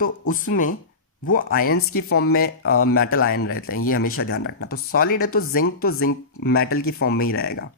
तो उसमें वो आयंस की फॉर्म में मेटल आयन रहते हैं, ये हमेशा ध्यान रखना। तो सॉलिड है तो जिंक मेटल की फॉर्म में ही रहेगा,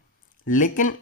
लेकिन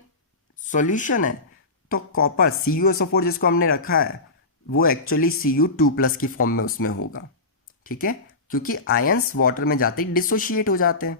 सॉल्यूशन है तो कॉपर CuSO4 जिसको हमने रखा है वो एक्चुअली Cu2+ की फॉर्म में उसमें होगा। ठीक है, क्योंकि आयंस वाटर में जाते ही डिसोशिएट हो जाते हैं।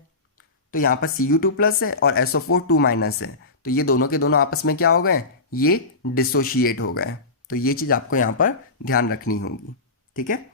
तो यहाँ पर Cu2+ है और SO4 2- है, तो ये दोनों के दोनों आपस में क्या हो गए? ये डिसोशिएट हो गए। तो ये चीज़ आपको यहाँ पर ध्यान रखनी होगी। ठीक है।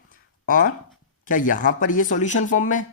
और क्या यहाँ पर ये सॉल्यूशन फॉर्म में,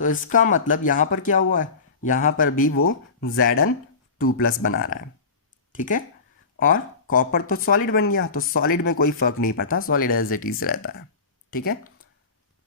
तो इसका मतलब यहाँ पर क्या हुआ है? यहाँ पर भी वो Zn2+ बना रहा है। ठीक है। और कॉपर तो सॉलिड बन गया, तो सॉलिड में कोई फर्क नहीं पड़ता, सॉलिड एज इट इज रहता है। ठीक है।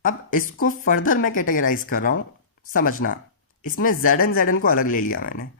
अब इसको फर्दर मैं कैटेगराइज कर रहा हूँ, समझना। इसमें Zn को अलग ले लिया मैंने,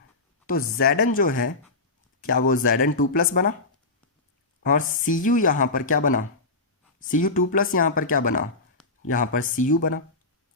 तो Zn जो है क्या वो Zn2+ बना, और Cu यहाँ पर क्या बना? Cu2+ यहाँ पर क्या बना? यहाँ पर Cu बना।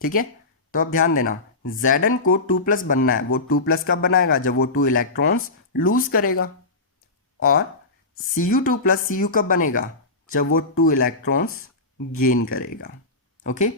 ठीक है। तो अब ध्यान देना, Zn को 2+ बनना है, वो 2+ कब बनाएगा? जब वो 2 इलेक्ट्रॉन्स लूज करेगा। और Cu2+ Cu कब बनेगा? जब वो 2 इलेक्ट्रॉन्स गेन करेगा। Okay.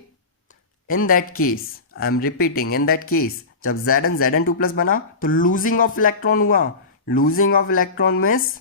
In that case, I am repeating, in that case जब Zn2+ बना तो लूजिंग ऑफ इलेक्ट्रॉन हुआ। Losing of electron means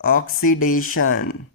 oxidation,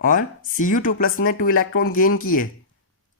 और Cu2+ ने 2 इलेक्ट्रॉन गेन किए,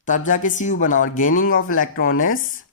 तब जाके Cu बना, और gaining of electron is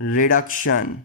reduction.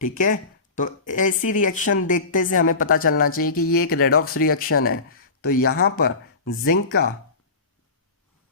ठीक है। तो ऐसी रिएक्शन देखते से हमें पता चलना चाहिए कि ये एक रेडॉक्स रिएक्शन है। तो यहां पर जिंक का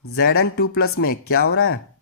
Zn2+ में क्या हो रहा है?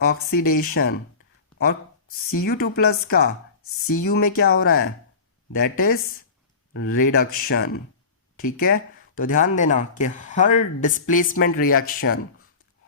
ऑक्सीडेशन। और Cu2+ का Cu में क्या हो रहा है? That is reduction. ठीक है। तो ध्यान देना कि हर डिस्प्लेसमेंट रिएक्शन,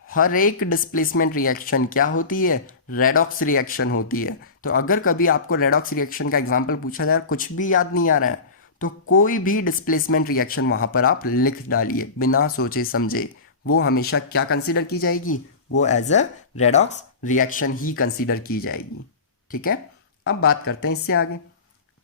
हर एक डिस्प्लेसमेंट रिएक्शन क्या होती है? रेडॉक्स रिएक्शन होती है। तो अगर कभी आपको रेडॉक्स रिएक्शन का एग्जांपल पूछा जाए, कुछ भी याद नहीं आ रहा है, तो कोई भी डिस्प्लेसमेंट रिएक्शन वहां पर आप लिख डालिए बिना सोचे समझे। वो हमेशा क्या कंसीडर की जाएगी? वो एज अ रेडॉक्स रिएक्शन ही कंसीडर की जाएगी। ठीक है। अब बात करते हैं इससे आगे।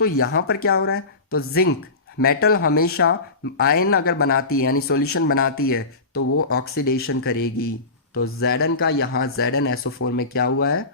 तो यहां पर क्या हो रहा है? तो जिंक मेटल हमेशा आयन अगर बनाती है, यानी सॉल्यूशन बनाती है, तो वो ऑक्सीडेशन करेगी। तो Zn का यहाँ ZnSO4 में क्या हुआ है?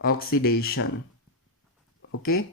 ऑक्सीडेशन। ओके,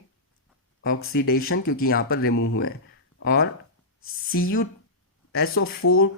ऑक्सीडेशन, क्योंकि यहाँ पर रिमूव हुए हैं। और CuSO4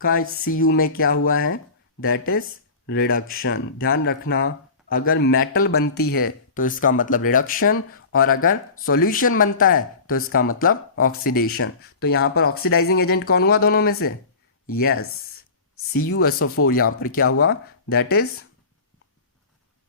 का Cu में क्या हुआ है? That is reduction. ध्यान रखना, अगर मेटल बनती है तो इसका मतलब रिडक्शन, और अगर सॉल्यूशन बनता है तो इसका मतलब ऑक्सीडेशन। तो यहाँ पर ऑक्सीडाइजिंग एजेंट कौन हुआ दोनों में से? यस, CuSO4 यहाँ पर क्या हुआ? That is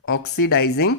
oxidising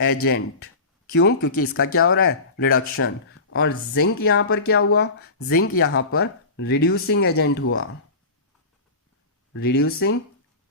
agent. क्यों? क्योंकि इसका क्या हो रहा है? रिडक्शन। और जिंक यहाँ पर क्या हुआ? जिंक यहाँ पर रिड्यूसिंग एजेंट हुआ। Reducing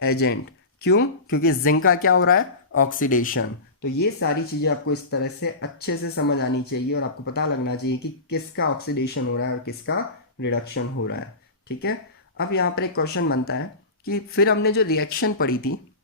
agent. क्यों? क्योंकि जिंक का क्या हो रहा है? ऑक्सीडेशन। तो ये सारी चीजें आपको इस तरह से अच्छे से समझ आनी चाहिए, और आपको पता लगना चाहिए कि किसका ऑक्सीडेशन हो रहा है और किसका रिडक्शन हो रहा है। ठीक है। अब यहाँ पर एक क्वेश्चन बनता है कि फिर हमने जो रिएक्शन पढ़ी थी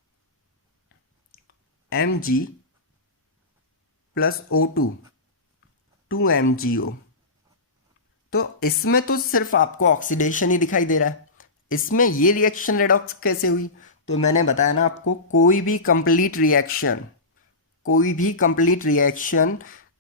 Mg + O2 2MgO, तो इसमें तो सिर्फ आपको ऑक्सीडेशन ही दिखाई दे रहा है। इसमें ये रिएक्शन रेडॉक्स कैसे हुई? तो मैंने बताया ना आपको, कोई भी कंप्लीट रिएक्शन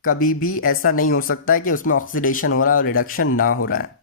कभी भी ऐसा नहीं हो सकता है कि उसमें ऑक्सीडेशन हो रहा है और रिडक्शन ना हो रहा है।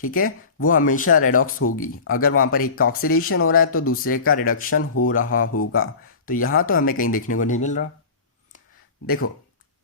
ठीक है, वो हमेशा रेडॉक्स होगी। अगर वहां पर एक का ऑक्सीडेशन हो रहा है तो दूसरे का रिडक्शन हो रहा होगा। तो यहां तो हमें कहीं देखने को नहीं मिल रहा। देखो,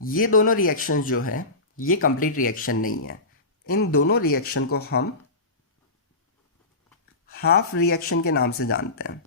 ये दोनों रिएक्शन जो है ये कंप्लीट रिएक्शन नहीं है। इन दोनों रिएक्शन को हम हाफ रिएक्शन के नाम से जानते हैं।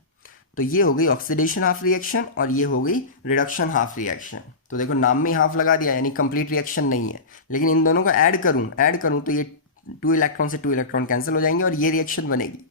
तो ये हो गई ऑक्सीडेशन हाफ रिएक्शन और ये हो गई रिडक्शन हाफ रिएक्शन। तो देखो नाम में ही हाफ लगा दिया, यानी कंप्लीट रिएक्शन नहीं है। लेकिन इन दोनों को ऐड करूं तो ये 2 इलेक्ट्रॉन से 2 इलेक्ट्रॉन कैंसिल हो जाएंगे और ये रिएक्शन बनेगी।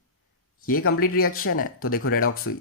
ये कंप्लीट रिएक्शन है तो देखो रेडॉक्स हुई।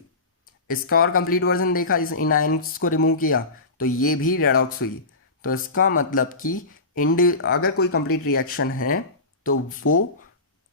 इसका और कंप्लीट वर्जन देखा, इन आयंस को रिमूव किया तो ये भी रेडॉक्स हुई। तो इसका मतलब कि अगर कोई कंप्लीट रिएक्शन है तो वो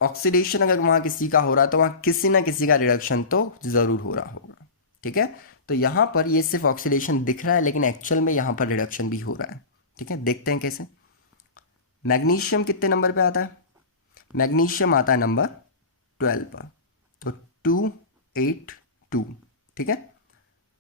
ऑक्सीडेशन अगर वहाँ किसी का हो रहा है तो वहाँ किसी ना किसी का रिडक्शन तो ज़रूर हो रहा होगा। ठीक है, तो यहाँ पर ये सिर्फ ऑक्सीडेशन दिख रहा है लेकिन एक्चुअल में यहाँ पर रिडक्शन भी हो रहा है। ठीक है, देखते हैं कैसे। मैग्नीशियम कितने नंबर पे आता है? मैग्नीशियम आता है नंबर 12 पर, तो 282। ठीक है,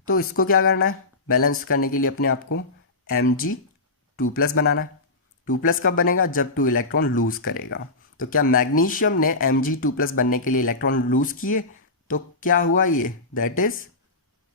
तो इसको क्या करना है? बैलेंस करने के लिए अपने आप को Mg2+ बनाना है। 2+ कब बनेगा? जब 2 इलेक्ट्रॉन लूज करेगा। तो क्या मैग्नीशियम ने Mg2+ बनने के लिए इलेक्ट्रॉन लूज किए? तो क्या हुआ ये? That is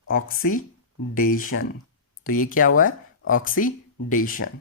oxidation. तो ये क्या हुआ है? ऑक्सीडेशन।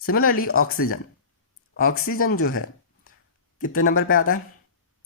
सिमिलरली ऑक्सीजन जो है कितने नंबर पे आता है?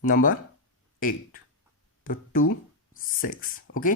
नंबर 8, तो 2 6। ओके,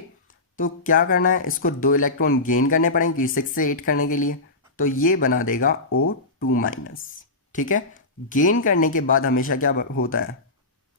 तो क्या करना है? इसको 2 इलेक्ट्रॉन गेन करने पड़ेंगे 6 से 8 करने के लिए, तो ये बना देगा O2-। ठीक है, गेन करने के बाद हमेशा क्या होता है?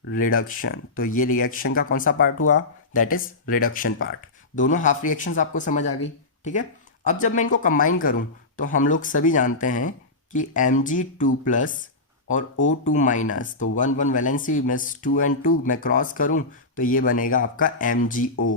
रिडक्शन। तो ये रिएक्शन का कौन सा पार्ट हुआ? That is reduction part. दोनों हाफ रिएक्शंस आपको समझ आ गई। ठीक है, अब जब मैं इनको कंबाइन करूं तो हम लोग सभी जानते हैं कि Mg2+ और O2-, तो 1 1 वैलेंसी में 2 and 2 मैं क्रॉस करूं तो ये बनेगा आपका MgO।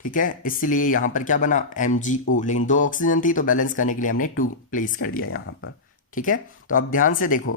ठीक है, इसलिए यहाँ पर क्या बना? MgO। लेकिन 2 ऑक्सीजन थी तो बैलेंस करने के लिए हमने 2 प्लेस कर दिया यहाँ पर। ठीक है, तो अब ध्यान से देखो,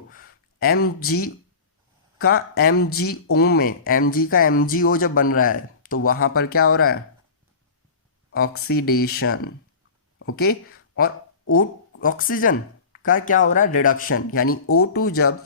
Mg का MgO में Mg का MgO जब बन रहा है तो वहाँ पर क्या हो रहा है? ऑक्सीडेशन। ओके, और ऑक्सीजन का क्या हो रहा है? रिडक्शन। यानी O2 जब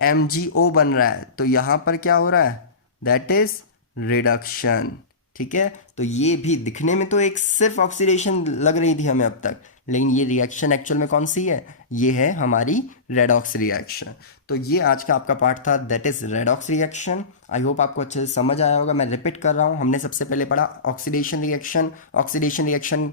MgO बन रहा है तो यहाँ पर क्या हो रहा है? That is reduction. ठीक है, तो ये भी दिखने में तो एक सिर्फ ऑक्सीडेशन लग रही थी हमें अब तक, लेकिन ये रिएक्शन एक्चुअल में कौन सी है? ये है हमारी रेडॉक्स रिएक्शन। तो ये आज का आपका पार्ट था, that is redox reaction. I hope आपको अच्छे से समझ आया होगा। मैं रिपीट कर रहा हूँ, हमने सबसे पहले पढ़ा ऑक्सीडेशन रिएक्शन। ऑक्सीडेशन रिएक्शन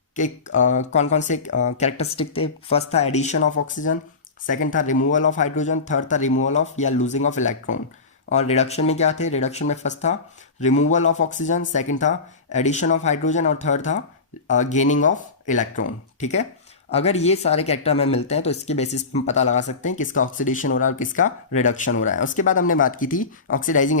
के कौन कौन से कैरेक्टरिस्टिक थे? फर्स्ट था एडिशन ऑफ ऑक्सीजन, सेकंड था रिमूवल ऑफ हाइड्रोजन, थर्ड था रिमूवल ऑफ या लूजिंग ऑफ इलेक्ट्रॉन। और रिडक्शन में क्या थे? रिडक्शन में फर्स्ट था रिमूवल ऑफ ऑक्सीजन, सेकंड था एडिशन ऑफ हाइड्रोजन और थर्ड था गेनिंग ऑफ इलेक्ट्रॉन। ठीक है, अगर ये सारे कैरेक्टर हमें मिलते हैं तो इसके बेसिस पे हम पता लगा सकते हैं किसका ऑक्सीडेशन हो रहा है और किसका रिडक्शन हो रहा है। उसके बाद हमने बात की थी ऑक्सीडाइजिंग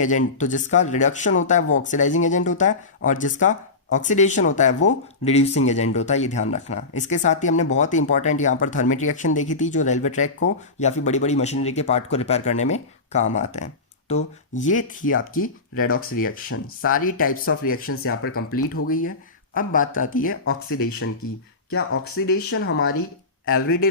एजेंट। तो जिसका रिडक्शन होता है वो ऑक्सीडाइजिंग एजेंट होता है और जिसका ऑक्सीडेशन होता है वो रिड्यूसिंग एजेंट होता है, ये ध्यान रखना। इसके साथ ही हमने बहुत ही इंपॉर्टेंट यहाँ पर थर्मिट रिएक्शन देखी थी, जो रेलवे ट्रैक को या फिर बड़ी बड़ी मशीनरी के पार्ट को रिपेयर करने में काम आते हैं। तो ये थी आपकी रेडॉक्स रिएक्शन। सारी टाइप्स ऑफ रिएक्शंस यहाँ पर कंप्लीट हो गई है। अब बात आती है ऑक्सीडेशन की। क्या ऑक्सीडेशन हमारी एवरीडे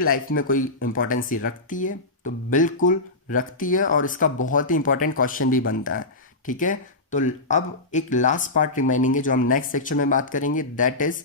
लाइफ में कोई इंपॉर्टेंस रखती है? तो बिल्कुल रखती है और इसका बहुत ही इंपॉर्टेंट क्वेश्चन भी बनता है। ठीक है, तो अब एक लास्ट पार्ट रिमेनिंग है जो हम नेक्स्ट सेक्शन में बात करेंगे, that is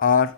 are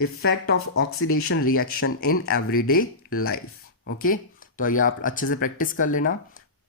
effect of oxidation reaction in everyday life. Okay, तो ये आप अच्छे से प्रैक्टिस कर लेना।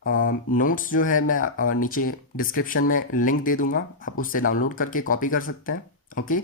नोट्स जो है मैं नीचे डिस्क्रिप्शन में लिंक दे दूंगा, आप उससे डाउनलोड करके कॉपी कर सकते हैं। Okay,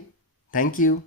thank you.